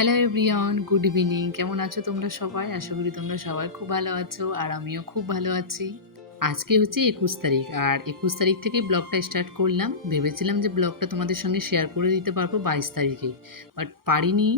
Hello everyone, good evening. কেমন আছো তোমরা সবাই? আশা করি তোমরা সবাই খুব ভালো আছো আর আমিও খুব ভালো আছি। আজকে হচ্ছে 21 তারিখ আর 21 তারিখ থেকেই ব্লগটা স্টার্ট করলাম। ভেবেছিলাম যে ব্লগটা তোমাদের সঙ্গে শেয়ার করে দিতে পারবো 22 তারিখে, বাট পারিনি।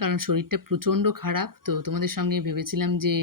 কারণ শরীরটা প্রচণ্ড খারাপ। তো তোমাদের সঙ্গে ভেবেছিলাম যে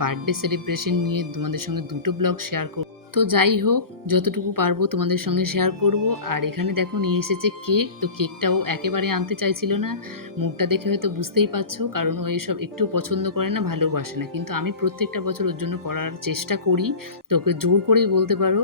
বার্থডে সেলিব্রেশন নিয়ে তোমাদের সঙ্গে দুটো ব্লগ শেয়ার করব। তো যাই হোক, যতটুকু পারবো তোমাদের সঙ্গে শেয়ার করব। আর এখানে দেখো নিয়ে এসেছে কেক। তো কেকটাও একেবারে আনতে চাইছিল না। মুখটা দেখে হয়তো বুঝতেই পারছো, কারণ ও এইসব একটু পছন্দ করে না, ভালোবাসে না। কিন্তু আমি প্রত্যেকটা বছর ওর জন্য করার চেষ্টা করি। তো ওকে জোর করেই বলতে পারো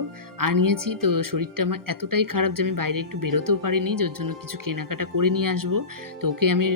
আনিয়েছি। তো শরীরটা আমার এতটাই খারাপ যে আমি বাইরে একটু বেরোতেও পারিনি, যার জন্য কিছু কেনাকাটা করে নিয়ে আসবো। তো ওকে আমি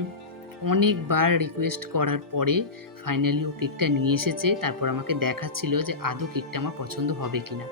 অনেকবার রিকোয়েস্ট করার পরে ফাইনালি ও কেকটা নিয়ে এসেছে। তারপর আমাকে দেখাচ্ছিল যে আদৌ কেকটা আমার পছন্দ হবে কিনা।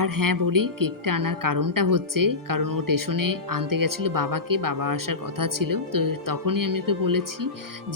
আর হ্যাঁ বলি, কেকটা আনার কারণটা হচ্ছে, কারণ ও স্টেশনে আনতে গেছিলো বাবাকে, বাবা আসার কথা ছিল। তো তখনই আমি ওকে বলেছি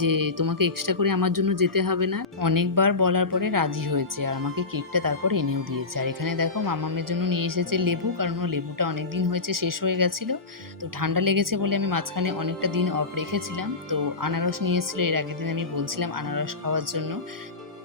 যে তোমাকে এক্সট্রা করে আমার জন্য যেতে হবে না। অনেকবার বলার পরে রাজি হয়েছে আর আমাকে কেকটা তারপর এনেও দিয়েছে। আর এখানে দেখো মামামের জন্য নিয়ে এসেছে লেবু, কারণ ও লেবুটা অনেক দিন হয়েছে শেষ হয়ে গেছিলো। তো ঠান্ডা লেগেছে বলে আমি মাঝখানে অনেকটা দিন অফ রেখেছিলাম। তো আনারস নিয়ে এসেছিলো, এর আগের দিন আমি বলছিলাম আনারস খাওয়ার জন্য।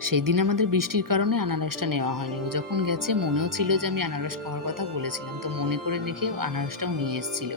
সেই দিন আমাদের বৃষ্টির কারণে আনারসটা নেওয়া হয়নি। ও যখন গেছে মনেও ছিল যে আমি আনারস খাওয়ার কথা বলেছিলাম, তো মনে করে রেখে ও আনারসটাও নিয়ে এসেছিল।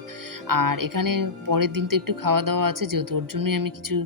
আর এখানে পরের দিন তো একটু খাওয়া দাওয়া আছে, যেহেতু ওর জন্যই আমি কিছু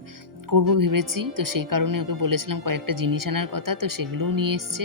করব ভেবেছি। তো সেই কারণে ওকে বলেছিলাম কয়েকটা জিনিস আনার কথা, তো সেগুলোও নিয়ে এসছে।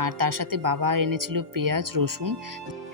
আর তার সাথে বাবা এনেছিল পেঁয়াজ রসুন।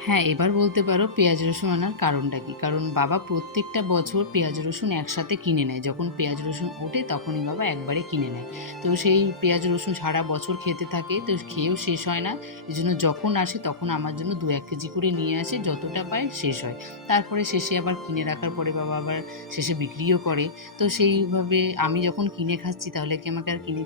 হ্যাঁ, এবার বলতে পারো পেঁয়াজ রসুন আনার কারণটা কি? কারণ বাবা প্রত্যেকটা বছর পেঁয়াজ রসুন একসাথে কিনে নেয়। যখন পেঁয়াজ রসুন ওঠে তখনই বাবা একবারে কিনে নেয়। তো সেই পেঁয়াজ রসুন সারা বছর খেতে থাকে, তো খেয়েও শেষ হয় না। এজন্য যখন আসে তখন আমার জন্য ২-১ কেজি করে নিয়ে আসে, যতটা পায় শেষ হয়। তারপরে শেষে আবার কিনে রাখার পরে বাবা আবার শেষে বিক্রিও করে। তো সেইভাবে আমি যখন কিনে খাচ্ছি তাহলে কি আমাকে আর কিনে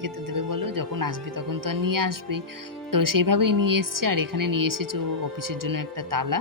খেতে দেবে বলো? যখন আসবে তখন তো আর নিয়ে আসবেই। তো সেইভাবেই নিয়ে এসছে। আর এখানে নিয়ে এসেছে ও অফিসের জন্য একটা তালা।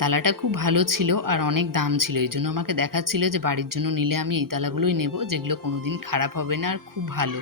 তালাটা খুব ভালো ছিল আর অনেক দাম ছিল। এইজন্য আমাকে দেখাচ্ছিল যে বাড়ির জন্য নিলে আমি এই তালাগুলোই নেব, যেগুলো কোনোদিন খারাপ হবে না আর খুব ভালো।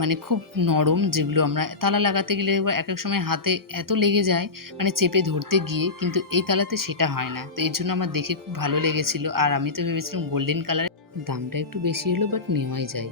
মানে খুব নরম, যেগুলো আমরা তালা লাগাতে গেলে একেক সময় হাতে এত লেগে যায়, মানে চেপে ধরতে গিয়ে, কিন্তু এই তালাতে সেটা হয় না। তো এর জন্য আমার দেখে খুব ভালো লেগেছিল। আর আমি তো ভেবেছিলাম গোল্ডেন কালার, দামটা একটু বেশি হলো বাট নেওয়াই যায়।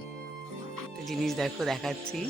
জিনিস দেখো দেখাচ্ছি।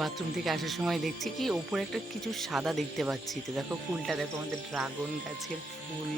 বাথরুম থেকে আসার সময় দেখছি কি ওপরে একটা কিছু সাদা দেখতে পাচ্ছি। তো দেখো ফুলটা দেখো, আমাদের ড্রাগন গাছের ফুল।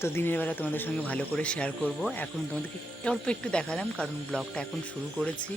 তো দিনের বেলা তোমাদের সঙ্গে ভালো করে শেয়ার করব। এখন তোমাদেরকে অল্প একটু দেখালাম, কারণ ব্লগটা এখন শুরু করেছি।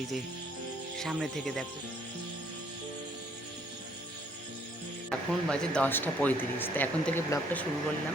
এই যে সামনে থেকে দেখো, এখন বাজে 10টা 35। তো এখন থেকে ব্লগটা শুরু করলাম।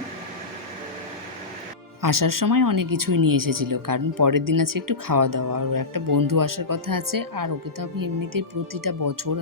আসার সময় অনেক কিছুই নিয়ে এসেছিল, কারণ পরের দিন আছে একটু খাওয়া দাওয়া, আর একটা বন্ধু আসার কথা আছে। আর ওকে তো আমি এমনিতেই প্রতিটা বছর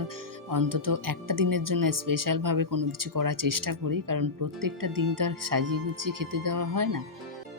অন্তত একটা দিনের জন্য স্পেশালভাবে কোনো কিছু করার চেষ্টা করি, কারণ প্রত্যেকটা দিন তো আর সাজিয়ে গুছিয়ে খেতে দেওয়া হয় না।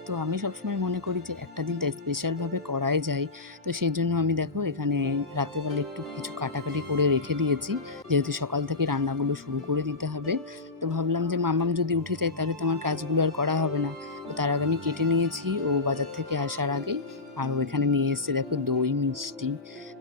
তো আমি সবসময় মনে করি যে একটা দিনটা স্পেশালভাবে করাই যায়। তো সেই জন্য আমি দেখো এখানে রাত্রেবেলা একটু কিছু কাটাকাটি করে রেখে দিয়েছি, যেহেতু সকাল থেকে রান্নাগুলো শুরু করে দিতে হবে। তো ভাবলাম যে মামাম যদি উঠে যায় তাহলে তো আমার কাজগুলো আর করা হবে না। তো তার আগে আমি কেটে নিয়েছি ও বাজার থেকে আসার আগে। আর ও এখানে নিয়ে এসছে দেখো দই, মিষ্টি,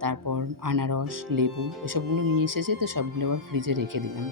তারপর আনারস, লেবু, এসবগুলো নিয়ে এসেছে। তো সবগুলো আবার ফ্রিজে রেখে দিলাম।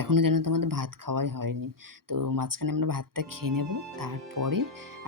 এখনও যেন তো আমাদের ভাত খাওয়াই হয়নি। তো মাঝখানে আমরা ভাতটা খেয়ে নেব, তারপরে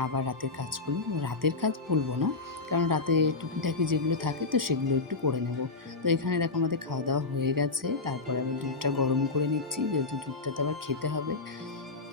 আবার রাতের কাজগুলো, রাতের কাজ বলবো না, কারণ রাতে টুকিটাকি যেগুলো থাকে তো সেগুলো একটু করে নেব। তো এখানে দেখো আমাদের খাওয়া দাওয়া হয়ে গেছে। তারপরে আমি দুধটা গরম করে নিচ্ছি, যেহেতু দুধটা তো আবার খেতে হবে,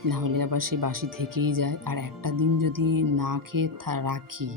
নাহলে আবার সেই বাসি থেকেই যায়। আর একটা দিন যদি না খেয়ে রাখি,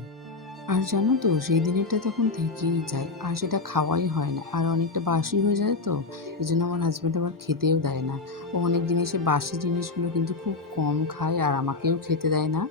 আর জানো তো সেই দিনেরটা তখন থেকেই যায় আর সেটা খাওয়াই হয় না, আর অনেকটা বাসি হয়ে যায়। তো এই জন্য আমার হাজব্যান্ড আবার খেতেও দেয় না। ও অনেক জিনিসে বাসি জিনিসগুলো কিন্তু খুব কম খায় আর আমাকেও খেতে দেয় না।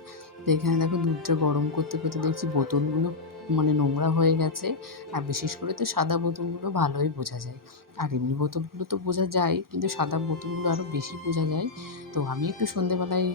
তো এখানে দেখো দুধটা গরম করতে করতে দেখছি বোতলগুলো মানে নোংরা হয়ে গেছে। আর বিশেষ করে তো সাদা বোতলগুলো ভালোই বোঝা যায়। আর এমনি বোতলগুলো তো বোঝা যায়, কিন্তু সাদা বোতলগুলো আরও বেশি বোঝা যায়। তো আমি একটু সন্ধেবেলায়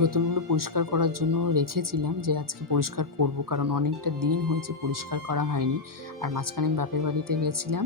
বোতলগুলো পরিষ্কার করার জন্য রেখেছিলাম, যে আজকে পরিষ্কার করব, কারণ অনেকটা দিন হয়েছে পরিষ্কার করা হয়নি। আর মাঝখানে আমি বাপের বাড়িতে গেছিলাম,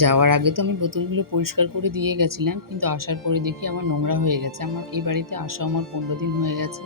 যাওয়ার আগে তো আমি বোতলগুলো পরিষ্কার করে দিয়ে গেছিলাম, কিন্তু আসার পরে দেখি আমার নোংরা হয়ে গেছে। আমার এই বাড়িতে আসা আমার 15 দিন হয়ে গেছে।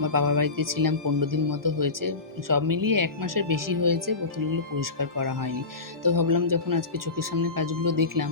আমার বাবার বাড়িতে ছিলাম 15 দিন মতো হয়েছে, সব মিলিয়ে 1 মাসের বেশি হয়েছে বোতলগুলো পরিষ্কার করা হয়নি। তো ভাবলাম যখন আজকে চোখের সামনে কাজগুলো দেখলাম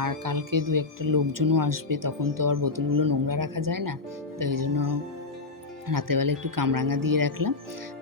আর কালকে 2-1টা লোকজনও আসবে, তখন তো আর বোতলগুলো নোংরা রাখা যায় না। তো এই জন্য রাতেরবেলা একটু কামরাঙা দিয়ে রাখলাম,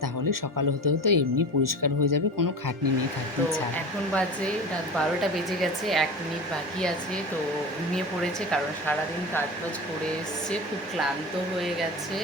তাহলে সকাল হতে হতে এমনি পরিষ্কার হয়ে যাবে, কোনো খাটনি নেই, খাটনি ছাড়া। এখন বাজে রাত 12টা বেজে গেছে, 1 মিনিট বাকি আছে। তো ঘুমিয়ে পড়েছে, কারণ সারাদিন কাজবাজ করে এসছে, খুব ক্লান্ত হয়ে গেছে।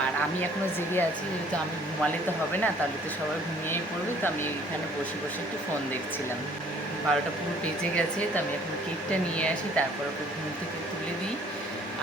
আর আমি এখনও জেগে আছি, যেহেতু আমি ঘুমালে তো হবে না, তাহলে তো সবাই ঘুমিয়েই পড়বে। তো আমি এখানে বসে বসে একটু ফোন দেখছিলাম। 12টা পুরো বেজে গেছে, তো আমি এখন কেকটা নিয়ে আসি, তারপর ওকে ঘুম থেকে তুলে দিই।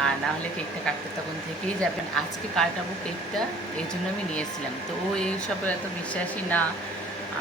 আর না হলে কেকটা কাটতে তখন থেকেই যাবেন। আজকে কাটাবো কেকটা, এই জন্য আমি নিয়ে এসেছিলাম। তো ও এইসবে এত বিশ্বাসী না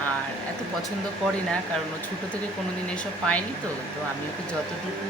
আর এত পছন্দ করে না, কারণ ও ছোটো থেকে কোনো দিন এসব পায়নি। তো তো আমি ওকে যতটুকু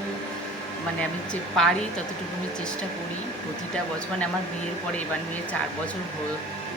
মানে আমি যে পারি ততটুকু আমি চেষ্টা করি প্রতিটা বছর। মানে আমার বিয়ের পরে এবার নিয়ে 4 বছর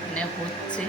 মানে হচ্ছে।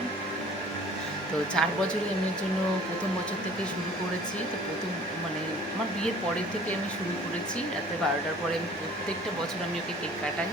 তো 4 বছরই আমি এর জন্য প্রথম বছর থেকে শুরু করেছি। তো প্রথম মানে আমার বিয়ের পরের থেকে আমি শুরু করেছি। রাতে 12টার পরে আমি প্রত্যেকটা বছর আমি ওকে কেক কাটাই।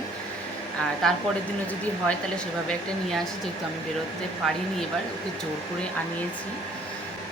আর তারপরের দিনও যদি হয় তাহলে সেভাবে একটা নিয়ে আসি, যেহেতু আমি বেরোতে পারিনি এবার, ওকে জোর করে আনিয়েছি।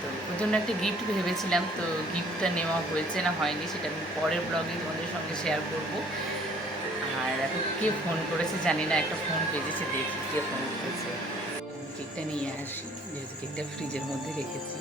তো ওর জন্য একটা গিফট ভেবেছিলাম, তো গিফটটা নেওয়া হয়েছে না হয়নি সেটা আমি পরের ব্লগে তোমাদের সঙ্গে শেয়ার করব। আর এখন কে ফোন করেছে জানি না, একটা ফোন বেজেছে, দেখি কে ফোন করেছে। কেকটা নিয়ে আসি, যেহেতু কেকটা ফ্রিজের মধ্যে রেখেছি।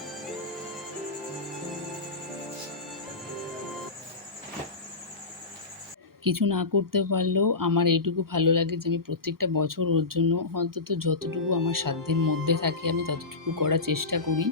কিছু না করতে পারলেও আমার এইটুকু ভালো লাগে যে আমি প্রত্যেকটা বছর ওর জন্য অন্তত যতটুকু আমার সাধ্যের মধ্যে থাকে আমি ততটুকু করার চেষ্টা করি।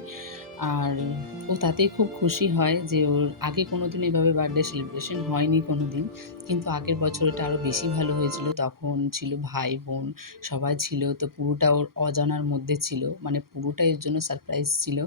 আর ও তাতেই খুব খুশি হয় যে ওর আগে কোনো দিন এভাবে বার্থডে সেলিব্রেশন হয়নি কোনো দিন, কিন্তু আগের বছর এটা আরও বেশি ভালো হয়েছিল। তখন ছিল ভাই বোন সবাই ছিল, তো পুরোটা ওর অজানার মধ্যে ছিল, মানে পুরোটাই এর জন্য সারপ্রাইজ ছিল।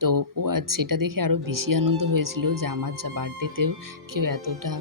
তো ও আজ সেটা দেখে আরও বেশি আনন্দ হয়েছিল যে আমার যা বার্থডেতেও কেউ এতটা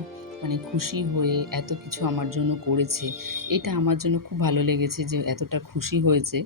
মানে খুশি হয়ে এত কিছু আমার জন্য করেছে। এটা আমার জন্য খুব ভালো লেগেছে যে এতটা খুশি হয়েছে।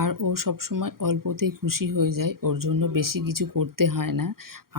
আর ও সবসময় অল্পতেই খুশি হয়ে যায়, ওর জন্য বেশি কিছু করতে হয় না।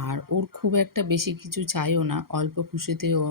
আর ওর খুব একটা বেশি কিছু চাইও না, অল্প খুশিতে ও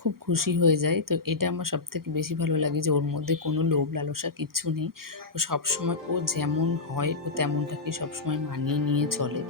খুব খুশি হয়ে যায়। তো এটা আমার সবথেকে বেশি ভালো লাগে যে ওর মধ্যে কোনো লোভ লালসা কিচ্ছু নেই। ও সবসময় ও যেমন হয় ও তেমনটাকে সবসময় মানিয়ে নিয়ে চলে।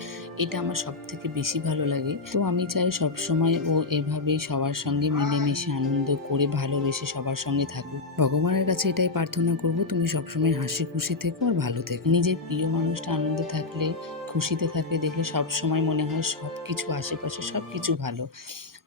এটা আমার সবথেকে বেশি ভালো লাগে। তো আমি চাই সবসময় ও এভাবেই সবার সঙ্গে মিলেমিশে আনন্দ করে ভালোবেসে সবার সঙ্গে থাকুক। ভগবানের কাছে এটাই প্রার্থনা করব, তুমি সবসময় হাসি খুশি থেকো আর ভালো থেকো। নিজের প্রিয় মানুষটা আনন্দে থাকলে, খুশিতে থাকলে দেখলে সবসময় মনে হয় সব কিছু আশেপাশে সব কিছু ভালো।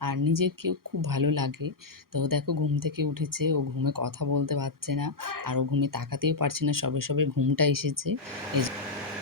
আর নিজেকেও খুব ভালো লাগে। তো দেখো ঘুম থেকে উঠেছে, ও ঘুমে কথা বলতে পারছে না আর ও ঘুমে তাকাতেও পারছে না, সবে সবে ঘুমটা এসেছে।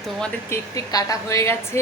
তোমাদের কেক টেক কাটা হয়ে গেছে,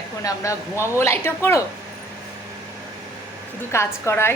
এখন আমরা ঘুমাবো। লাইট অফ করো, শুধু কাজ করাই।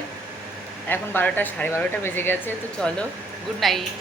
এখন 12টা 12:30 বেজে গেছে, তো চলো, গুড নাইট।